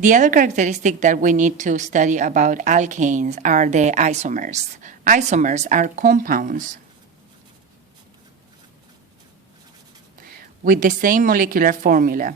The other characteristic that we need to study about alkanes are the isomers. Isomers are compounds with the same molecular formula.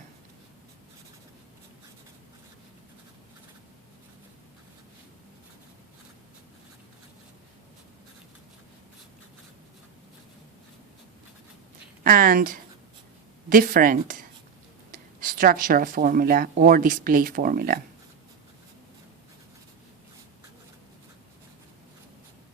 And different structural formula or display formula.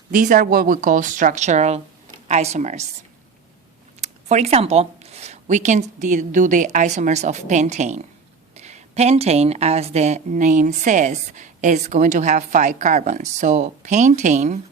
These are what we call structural isomers. For example, we can do the isomers of pentane. Pentane, as the name says, is going to have 5 carbons. So pentane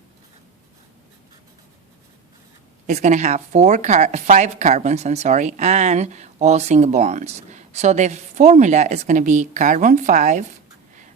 is going to have 5 carbons, and all single bonds. So the formula is going to be carbon 5,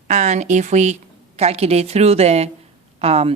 and if we calculate through the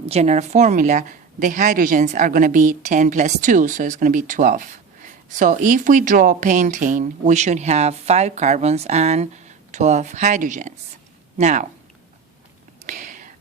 general formula, the hydrogens are going to be 10 plus 2, so it's going to be 12. So if we draw pentane, we should have 5 carbons and 12 hydrogens. Now,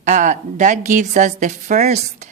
that gives us the first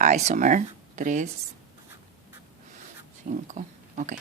isomer, 3, 5, okay.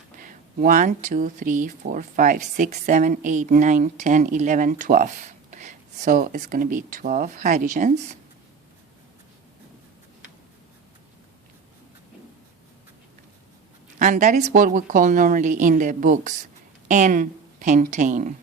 1, 2, 3, 4, 5, 6, 7, 8, 9, 10, 11, 12. So it's going to be 12 hydrogens. And that is what we call normally in the books N-pentane,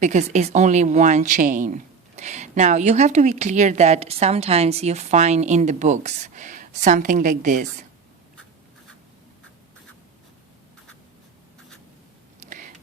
because it's only one chain. Now, you have to be clear that sometimes you find in the books something like this.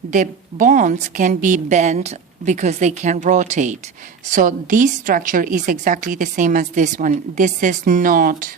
The bonds can be bent because they can rotate. So this structure is exactly the same as this one. This is not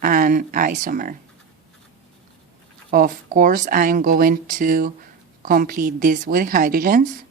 an isomer. Of course, I'm going to complete this with hydrogens.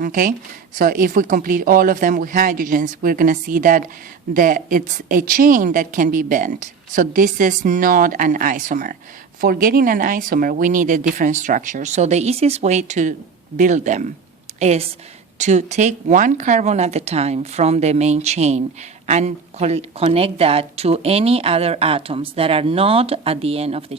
Okay, so if we complete all of them with hydrogens, we're going to see that it's a chain that can be bent. So this is not an isomer. For getting an isomer, we need a different structure. So the easiest way to build them is to take one carbon at a time from the main chain and connect that to any other atoms that are not at the end of the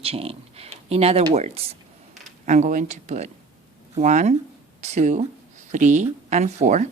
chain. In other words, I'm going to put 1, 2, 3, and 4.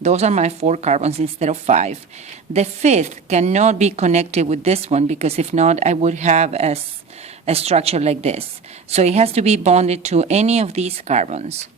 Those are my 4 carbons instead of 5. The 5th cannot be connected with this one because if not, I would have a structure like this. So it has to be bonded to any of these carbons.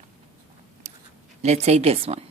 Let's say this one.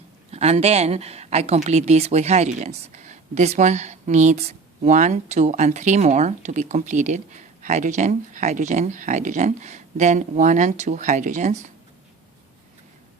And then I complete this with hydrogens. This one needs 1, 2, and 3 more to be completed. Hydrogen, hydrogen, hydrogen. Then 1 and 2 hydrogens.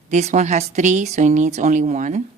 This one has 3, so it needs only 1.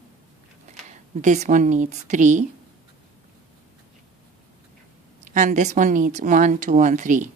This one needs 3. And this one needs 1, 2, and 3.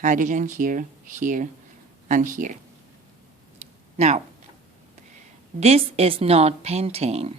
Hydrogen here, here, and here. Now, this is not pentane.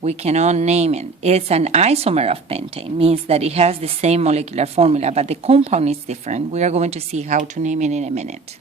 We cannot name it. It's an isomer of pentane, means that it has the same molecular formula, but the compound is different. We are going to see how to name it in a minute.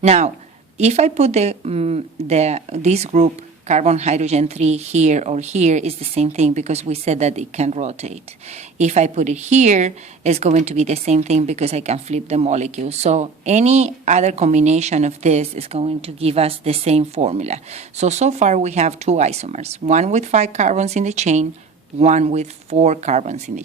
Now, if I put this group, carbon, hydrogen 3 here or here, is the same thing because we said that it can rotate. If I put it here, it's going to be the same thing because I can flip the molecule. So any other combination of this is going to give us the same formula. So far we have 2 isomers, one with 5 carbons in the chain, one with 4 carbons in the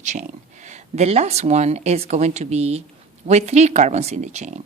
chain. The last one is going to be with 3 carbons in the chain.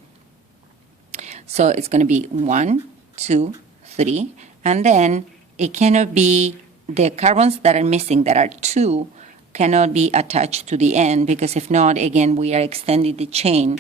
So it's going to be 1, 2, 3, and then it cannot be, the carbons that are missing, that are 2, cannot be attached to the end, because if not, again, we are extending the chain.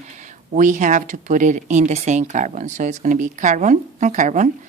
We have to put it in the same carbon. So it's going to be carbon and carbon,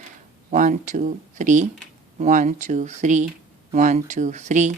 1, 2, 3, 1, 2, 3, 1, 2, 3,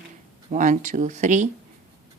1, 2, 3.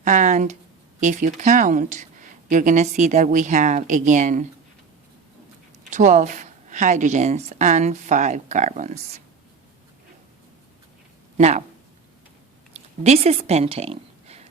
And if you count, you're going to see that we have, again, 12 hydrogens and 5 carbons. Now, this is pentane.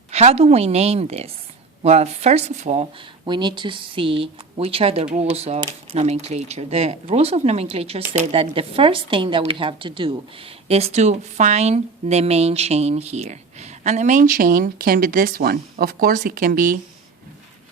How do we name this? Well, first of all, we need to see which are the rules of nomenclature. The rules of nomenclature say that the first thing that we have to do is to find the main chain here. And the main chain can be this one. Of course, it can be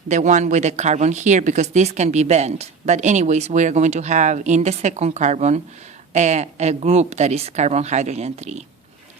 the one with the carbon here because this can be bent. But anyways, we're going to have in the second carbon a group that is carbon hydrogen 3.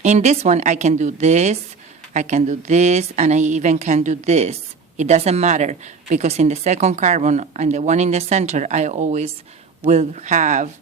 In this one, I can do this, I can do this, and I even can do this. It doesn't matter because in the second carbon and the one in the center, I always will have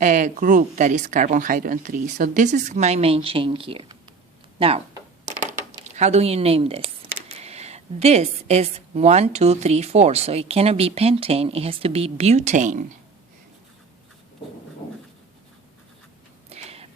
a group that is carbon hydrogen 3. So this is my main chain here. Now, how do you name this? This is 1, 2, 3, 4. So it cannot be pentane. It has to be butane.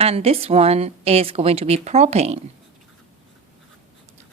And this one is going to be propane.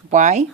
Why?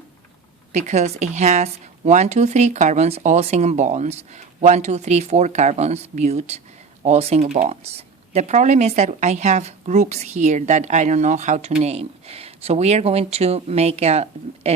Because it has 1, 2, 3 carbons, all single bonds, 1, 2, 3, 4 carbons, but, all single bonds. The problem is that I have groups here that I don't know how to name. So we are going to make a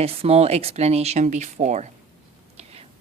small explanation before.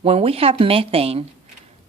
When we have methane,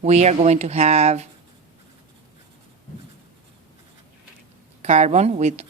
we are going to have carbon with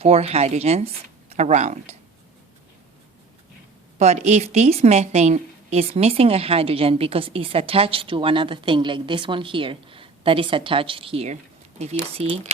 4 hydrogens around. But if this methane is missing a hydrogen because it's attached to another thing, like this one here, that is attached here. If you see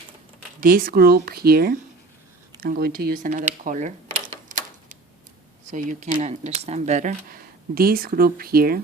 this group here, I'm going to use another color so you can understand better. This group here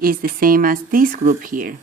is the same as this group here.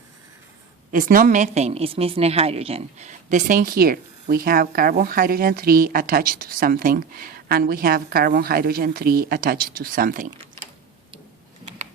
It's not methane, it's missing a hydrogen. The same here. We have carbon hydrogen 3 attached to something, and we have carbon hydrogen 3 attached to something.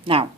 Now,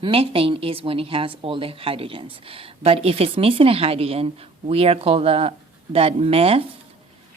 methane is when it has all the hydrogens. But if it's missing a hydrogen, we are called that meth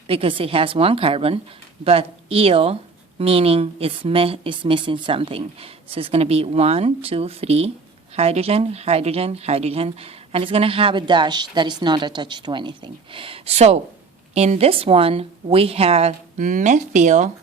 because it has 1 carbon, but il meaning it's missing something. So it's going to be 1, 2, 3, hydrogen, hydrogen, hydrogen, and it's going to have a dash that is not attached to anything. So in this one, we have methyl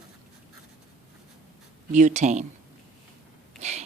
butane.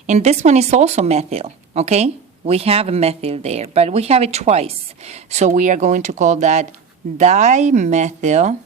In this one, it's also methyl, okay? We have a methyl there, but we have it twice. So we are going to call that dimethyl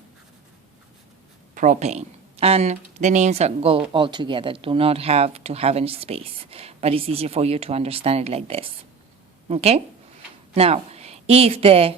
propane. And the names go all together, do not have to have any space. But it's easier for you to understand it like this. Okay? Now, if the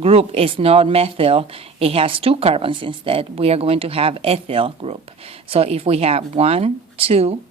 group is not methyl, it has 2 carbons instead, we are going to have ethyl group. So if we have 1, 2,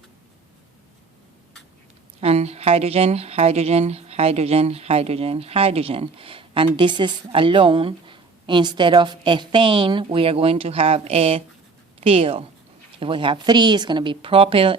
and hydrogen, hydrogen, hydrogen, hydrogen, hydrogen, and this is alone, instead of ethane, we are going to have ethyl. If we have 3, it's going to be propyl.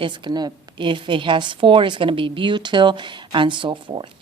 If it has 4, it's going to be butyl, and so forth.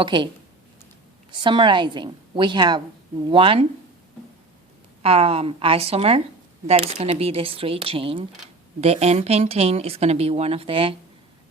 Okay, summarizing, we have 1 isomer that is going to be the straight chain. The N-pentane is going to be one of the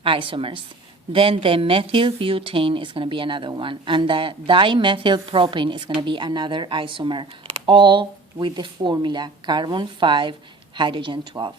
isomers. Then the methyl butane is going to be another one. And the dimethyl propane is going to be another isomer, all with the formula carbon 5, hydrogen 12.